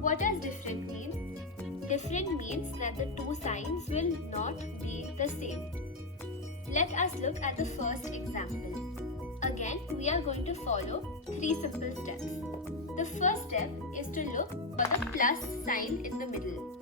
What does different mean? Different means that the two signs will not be the same. Let us look at the first example. Again, we are going to follow 3 simple steps. The first step is to look for the plus sign in the middle.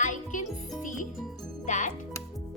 I can see that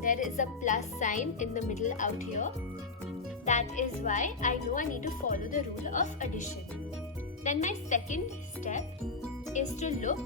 there is a plus sign in the middle out here. That is why I know I need to follow the rule of addition. Then my second step is to look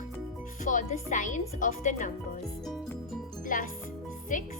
for the signs of the numbers. Plus 6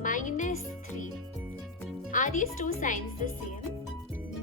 minus 3. Are these two signs the same?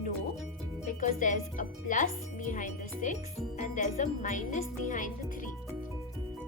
No, because there's a plus behind the 6 and there's a minus behind the 3.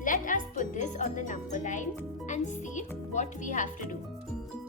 Let us put this on the number line and see what we have to do.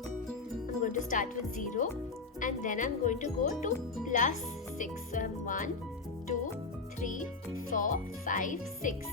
I'm going to start with 0 and then I'm going to go to plus 6. So I'm 1, 2, 3, 4, 5, 6.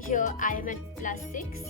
Here I am at plus 6.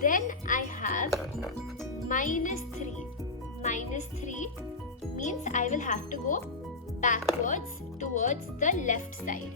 Then I have minus 3. Minus 3 means I will have to go backwards towards the left side.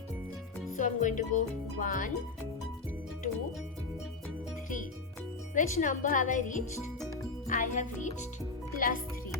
So I'm going to go 1, 2, 3. Which number have I reached? I have reached plus 3.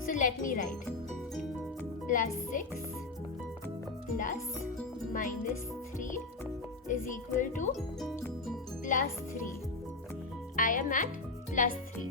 So let me write plus 6 plus minus 3 is equal to plus 3. I am at plus 3.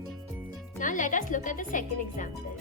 Now let us look at the second example.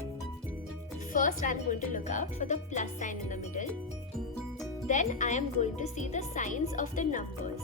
First I am going to look out for the plus sign in the middle. Then I am going to see the signs of the numbers.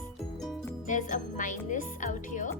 There's a minus out here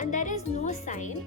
and there is no sign.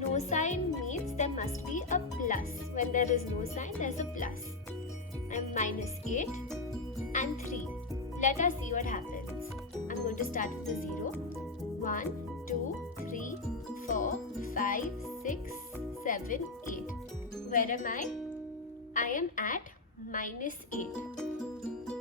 No sign means there must be a plus. When there is no sign, there's a plus. I'm minus 8 and 3. Let us see what happens. I'm going to start with the 0. 1, 2, 3, 4, 5, 6, 7, 8. Where am I? I am at minus 8.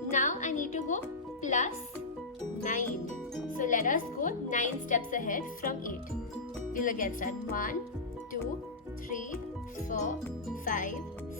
Now I need to go plus 9. So let us go 9 steps ahead from 8. We'll again start 1, 2, 3, 4, 5,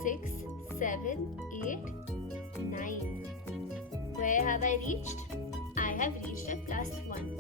6, 7, 8, 9. Where have I reached? I have reached at plus 1.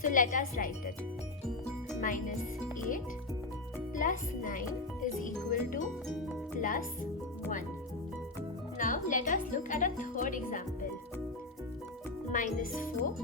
So let us write it. Minus 8 plus 9 is equal to plus 1. Now let us look at a third example. Minus 4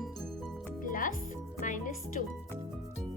plus minus 2.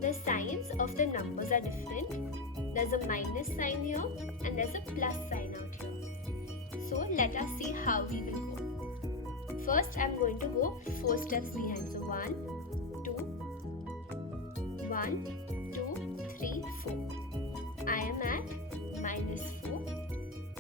The signs of the numbers are different. There's a minus sign here and there's a plus sign out here. So let us see how we will go. First I'm going to go 4 steps behind. So 1, 2, 3, 4. I am at minus 4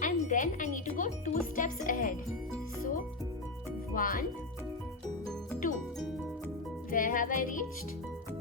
and then I need to go 2 steps ahead. So 1, 2. Where have I reached?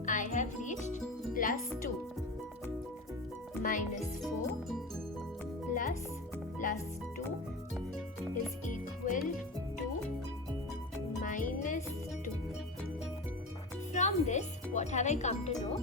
I have reached plus 2. Minus 4 plus 2 is equal to minus 2. From this, what have I come to know?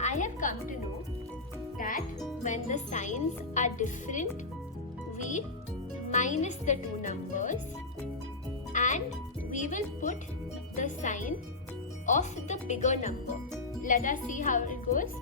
I have come to know that when the signs are different, we minus the two numbers and we will put the sign of the bigger number. Let us see how it goes.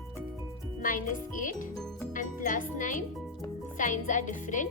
Minus 8 and plus 9 signs are different.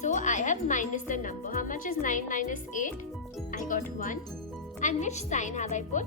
So I have minus the number. How much is 9 minus 8? I got 1. And which sign have I put?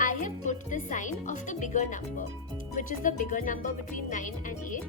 I have put the sign of the bigger number. Which is the bigger number between 9 and 8?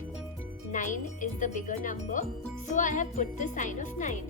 9 is the bigger number. So I have put the sign of 9.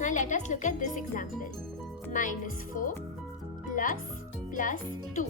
Now let us look at this example. Minus 4 plus 2.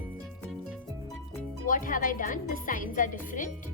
What have I done? The signs are different.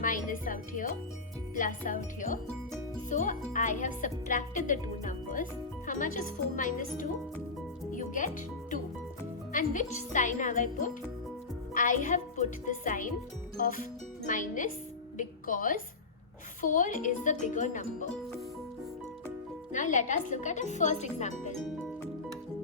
Minus out here, plus out here. So I have subtracted the two numbers. How much is 4 minus 2? You get 2. And which sign have I put? I have put the sign of minus because 4 is the bigger number. Now let us look at a first example.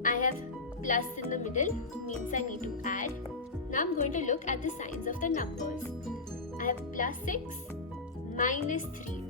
I have plus in the middle, means I need to add. Now I'm going to look at the signs of the numbers. I have plus 6, minus 3.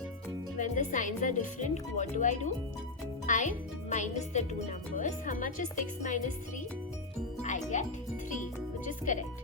When the signs are different, what do? I minus the two numbers. How much is 6 minus 3? I get 3, which is correct.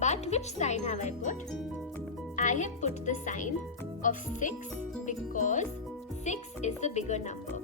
But which sign have I put? I have put the sign of 6 because 6 is the bigger number.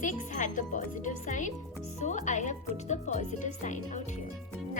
6 had the positive sign, so I have put the positive sign out here.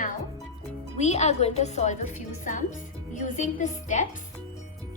Now, we are going to solve a few sums using the steps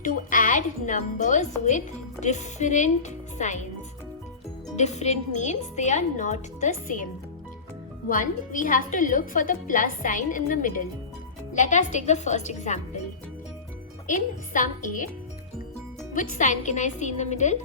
to add numbers with different signs. Different means they are not the same. 1. We have to look for the plus sign in the middle. Let us take the first example. In sum A, which sign can I see in the middle?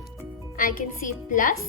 I can see plus,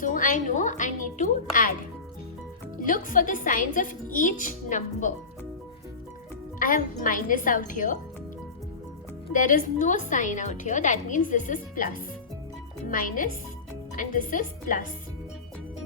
so I know I need to add. Look for the signs of each number. I have minus out here. There is no sign out here, that means this is plus. Minus and this is plus.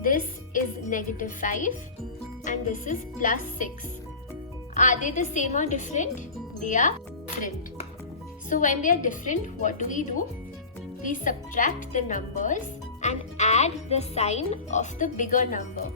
This is negative 5 and this is plus 6. Are they the same or different? They are different. So when they are different, what do? We subtract the numbers and add the sign of the bigger number.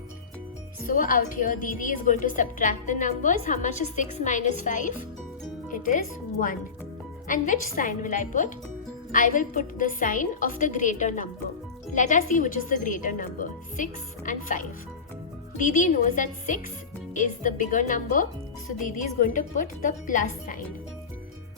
So out here, Didi is going to subtract the numbers. How much is 6 minus 5? It is 1. And which sign will I put? I will put the sign of the greater number. Let us see which is the greater number, 6 and 5. Didi knows that 6 is the bigger number, so Didi is going to put the plus sign.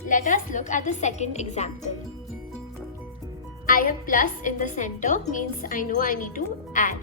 Let us look at the second example. I have plus in the center, means I know I need to add.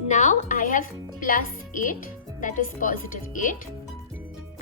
Now I have plus 8, that is positive 8.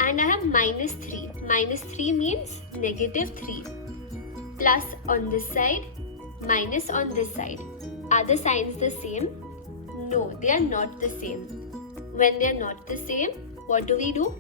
And I have minus 3. Minus 3 means negative 3. Plus on this side, minus on this side. Are the signs the same? No, they are not the same. When they are not the same, what do?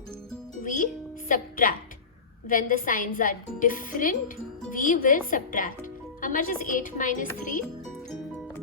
We subtract. When the signs are different, we will subtract. How much is 8 minus 3?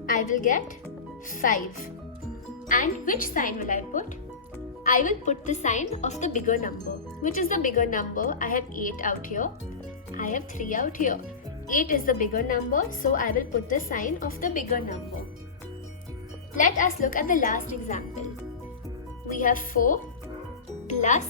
I will get 5. And which sign will I put? I will put the sign of the bigger number. Which is the bigger number? I have 8 out here. I have 3 out here. 8 is the bigger number, so I will put the sign of the bigger number. Let us look at the last example. We have 4 plus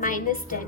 minus 10.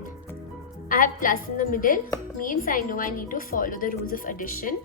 I have plus in the middle, means I know I need to follow the rules of addition.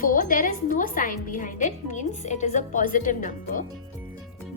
4, there is no sign behind it, means it is a positive number.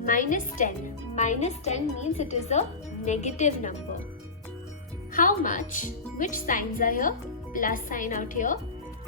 Minus 10. Minus 10 means it is a negative number. How much? Which signs are here? Plus sign out here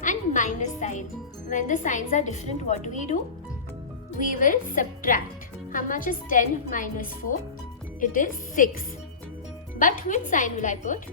and minus sign. When the signs are different, what do? We will subtract. How much is 10 minus 4? It is 6. But which sign will I put?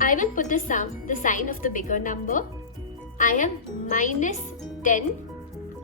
I will put the sign of the bigger number. I have minus 10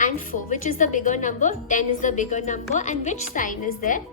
and 4. Which is the bigger number? 10 is the bigger number. And which sign is there?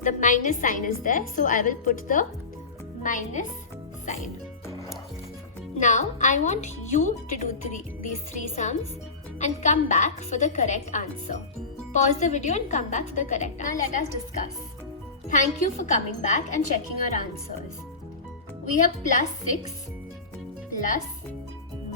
The minus sign is there. So I will put the minus sign. Now I want you to do these three sums and come back for the correct answer. Pause the video and come back for the correct answer. Now let us discuss. Thank you for coming back and checking our answers. We have plus 6 plus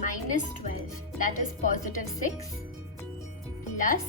minus 12, that is positive 6 plus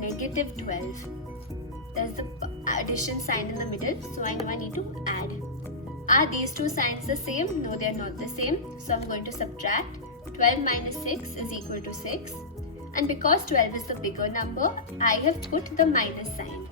negative 12. There's the addition sign in the middle, so I know I need to add. Are these two signs the same? No, they are not the same. So I'm going to subtract. 12 minus 6 is equal to 6. And because 12 is the bigger number, I have put the minus sign.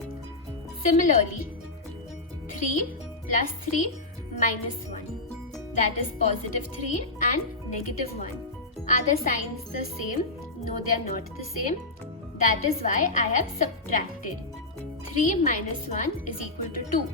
Similarly, 3 plus 3 minus 1. That is positive 3 and negative 1. Are the signs the same? No, they are not the same. That is why I have subtracted. 3 minus 1 is equal to 2.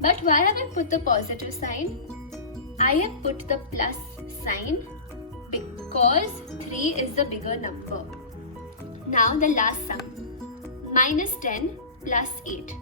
But why have I put the positive sign? I have put the plus sign because 3 is the bigger number. Now the last sum. Minus 10 plus 8.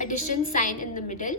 Addition sign in the middle.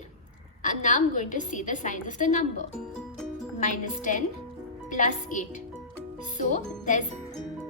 And now I'm going to see the signs of the number. Minus 10 plus 8. So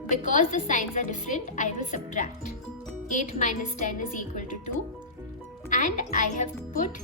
because the signs are different, I will subtract. 8 minus 10 is equal to 2. And I have put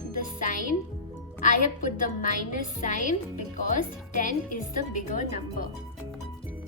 the minus sign because 10 is the bigger number.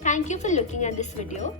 Thank you for looking at this video.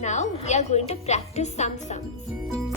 Now we are going to practice some sums.